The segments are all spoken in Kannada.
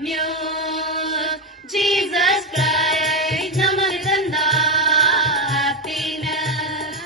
news. Jesus Christ ನಮಗೆ ತಂದ happiness,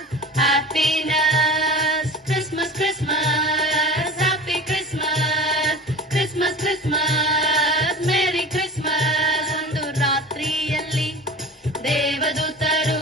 happiness. Christmas, Christmas, happy Christmas, Christmas, Christmas, Merry Christmas. ಒಂದು ರಾತ್ರಿಯಲ್ಲಿ ದೇವದೂತರು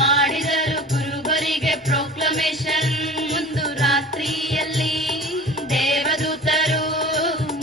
ಮಾಡಿದರು ಗುರುವರಿಗೆ ಪ್ರೊಕ್ಲಮೇಶನ್. ಒಂದು ರಾತ್ರಿಯಲ್ಲಿ ದೇವದೂತರು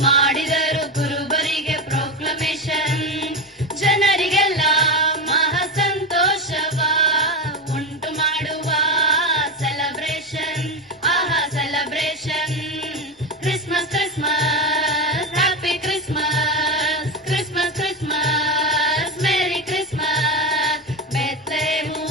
ಮಾಡಿದರು ಗುರುವರಿಗೆ ಪ್ರೊಕ್ಲಮೇಶನ್. ಜನರಿಗೆಲ್ಲ ಮಹಾ ಸಂತೋಷವ ಉಂಟು ಮಾಡುವ ಸೆಲೆಬ್ರೇಷನ್, ಆಹಾ celebration. Christmas, Christmas, happy Christmas, Christmas, Christmas, merry Christmas. Bethlehem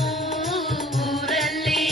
ಊರಲ್ಲಿ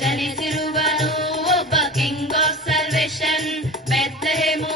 ಜನಿಸಿರುವನು ಒಬ್ಬ ಕಿಂಗ್ ಆಫ್ ಸಲ್ವೇಷನ್. ಬೆತ್ಲೆಹೇಮು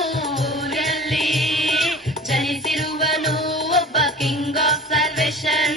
ಊರಲ್ಲಿ ಜನಿಸಿರುವನು ಒಬ್ಬ ಕಿಂಗ್ ಆಫ್ ಸಲ್ವೇಷನ್.